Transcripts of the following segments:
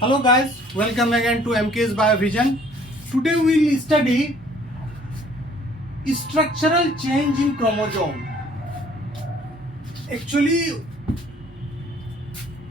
Hello guys, welcome again to MK's Biovision. Today we will study structural change in chromosome. Actually,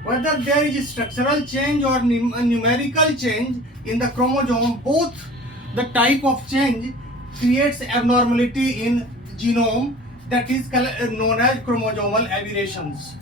whether there is structural change or numerical change in the chromosome, both the type of change creates abnormality in genome that is known as chromosomal aberrations.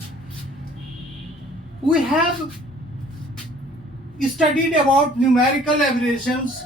We have studied about numerical aberrations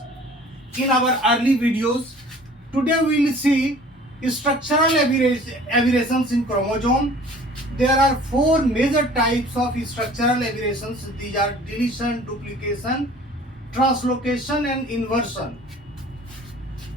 in our early videos. Today we will see structural aberrations in chromosome. There are four major types of structural aberrations. These are deletion, duplication, translocation and inversion.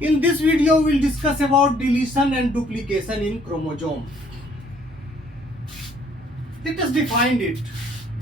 In this video we will discuss about deletion and duplication in chromosome. Let us define it.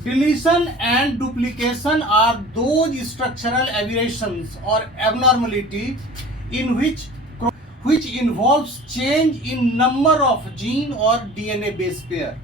Deletion and duplication are those structural aberrations or abnormality in which involves change in number of gene or DNA base pair.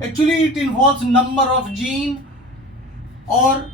Actually, it involves number of gene or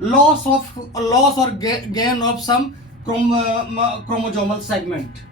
loss or gain of some chromosomal segment.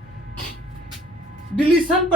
Deletion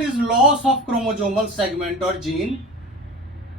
is loss of chromosomal segment or gene.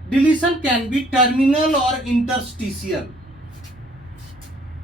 Deletion can be terminal or interstitial.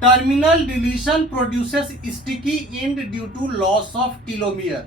Terminal deletion produces sticky end due to loss of telomere.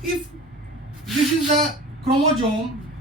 If this is a chromosome,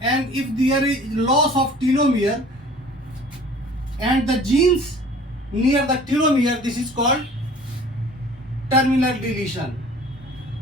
and if there is loss of telomere and the genes near the telomere, this is called terminal deletion.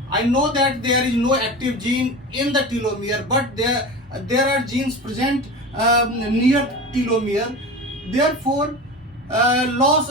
I know that there is no active gene in the telomere, but there are genes present near telomere. Therefore, loss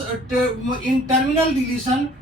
in terminal deletion,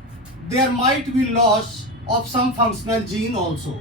there might be loss of some functional gene also.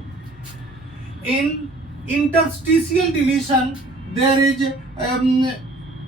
In interstitial deletion, there is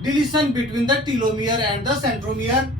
deletion between the telomere and the centromere.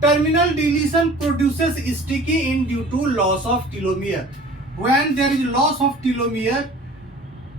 Terminal deletion produces sticky end due to loss of telomere. When there is loss of telomere,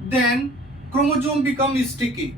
then chromosome becomes sticky.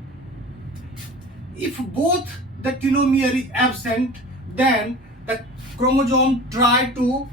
If both the telomere is absent, then the chromosome try to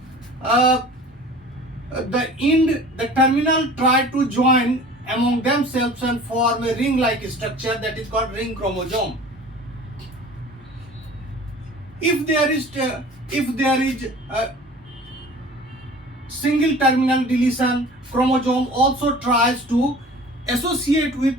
the terminal try to join among themselves and form a ring-like structure that is called ring chromosome. If there is a single terminal deletion, chromosome also tries to associate with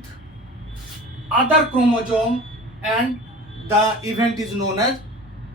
other chromosome, and the event is known as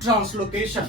translocation.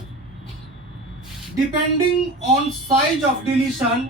Depending on size of deletion,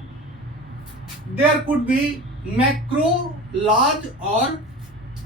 there could be macro, large or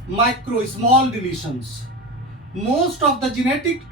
micro, small deletions. Most of the genetic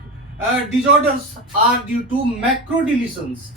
disorders are due to macro deletions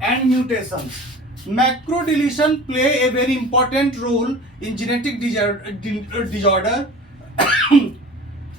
and mutations. Macro deletion play a very important role in genetic disorder.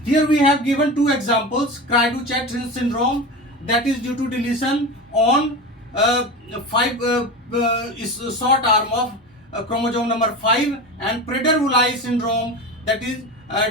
Here we have given two examples: Cry-du-Chat syndrome, that is due to deletion on short arm of chromosome number 5, and Prader-Willi syndrome, that is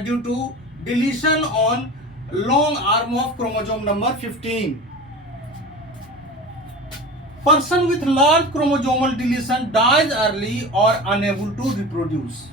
due to deletion on long arm of chromosome number 15. Person with large chromosomal deletion dies early or unable to reproduce.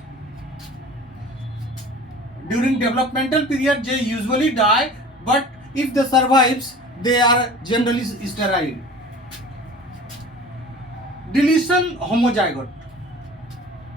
During developmental period, they usually die, but if they survives, they are generally sterile. Deletion homozygote.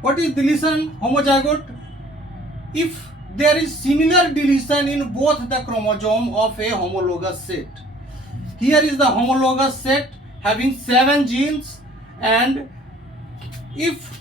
What is deletion homozygote? If there is similar deletion in both the chromosome of a homologous set. Here is the homologous set having 7 genes, and if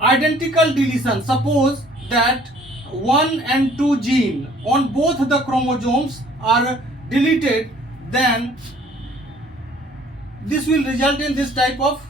identical deletion, suppose that 1 and 2 gene on both the chromosomes are deleted, then this will result in this type of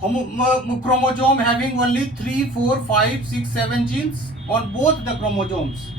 chromosome having only 3, 4, 5, 6, 7 genes on both the chromosomes.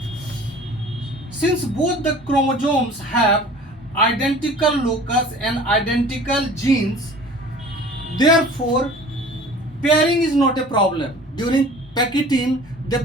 Since both the chromosomes have identical locus and identical genes. Therefore, pairing is not a problem. During packaging, they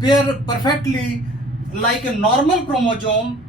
pair perfectly like a normal chromosome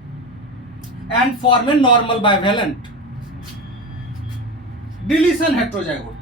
and form a normal bivalent. Deletion heterozygote.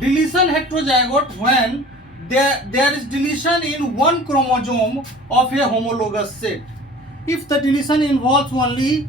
Deletion heterozygote when there is deletion in one chromosome of a homologous set. If the deletion involves only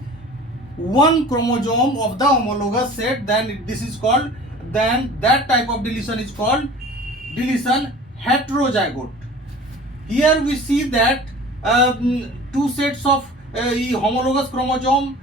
one chromosome of the homologous set, then that type of deletion is called deletion heterozygote. Here we see that two sets of homologous chromosome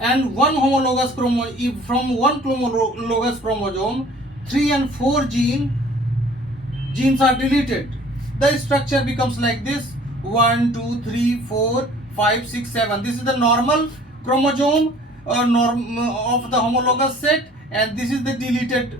and one homologous chromosome. From one homologous chromosome, 3 and 4 genes are deleted. The structure becomes like this: 1, 2, 3, 4, 5, 6, 7. This is the normal chromosome of the homologous set, and this is the deleted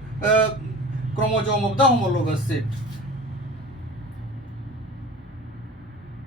chromosome of the homologous set.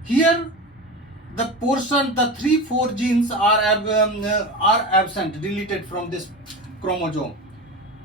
Here the 3, 4 genes are absent, deleted from this chromosome.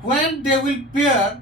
When they will pair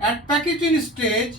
at packaging stage,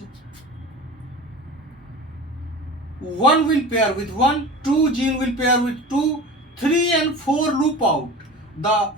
1 will pair with 1, 2 gene will pair with 2, 3 and 4 loop out. The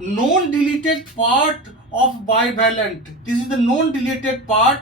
non-deleted part of bivalent. This is the non-deleted part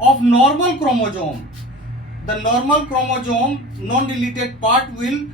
of normal chromosome. The normal chromosome non-deleted part will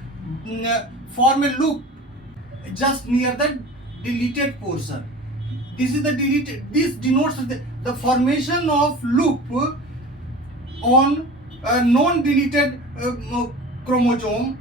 form a loop just near the deleted portion. This is the deleted. This denotes the formation of loop on a non-deleted chromosome,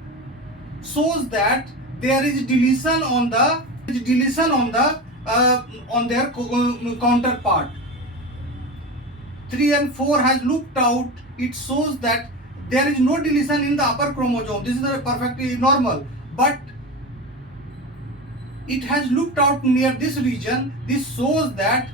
shows that there is deletion on their counterpart. 3 and 4 has looped out. It shows that there is no deletion in the upper chromosome. This is perfectly normal, but it has looped out near this region. This shows that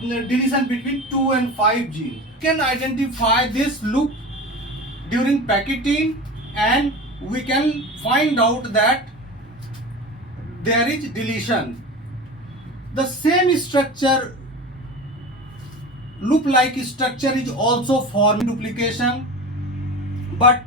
deletion between 2 and 5 genes. You can identify this loop during packaging, and we can find out that there is deletion. The same structure, loop-like structure, is also formed in duplication. But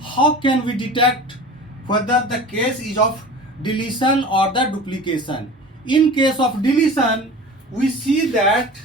how can we detect whether the case is of deletion or the duplication? In case of deletion, we see that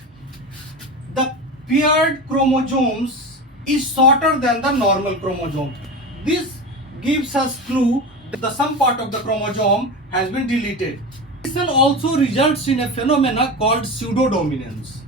the paired chromosomes is shorter than the normal chromosome. This gives us clue that some part of the chromosome has been deleted. Deletion also results in a phenomena called pseudodominance.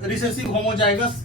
Recessive homozygous,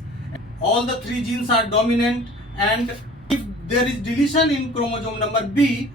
all the 3 genes are dominant, and if there is deletion in chromosome number B,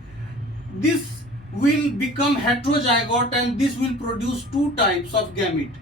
this will become heterozygote, and this will produce 2 types of gamete.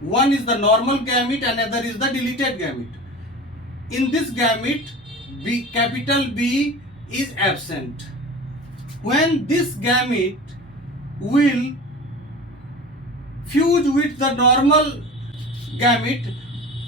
One is the normal gamete, and another is the deleted gamete. In this gamete, capital B is absent. When this gamete will fuse with the normal gamete,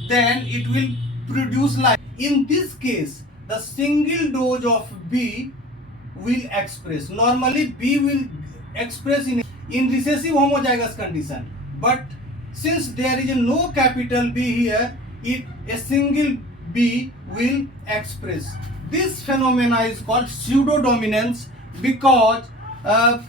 then it will produce life. In this case, the single dose of B will express. Normally B will express in recessive homozygous condition, but since there is no capital B here, a single B will express. This phenomena is called pseudodominance because a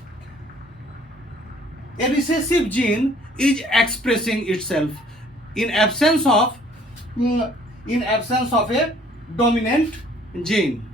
recessive gene is expressing itself in absence of a dominant gene.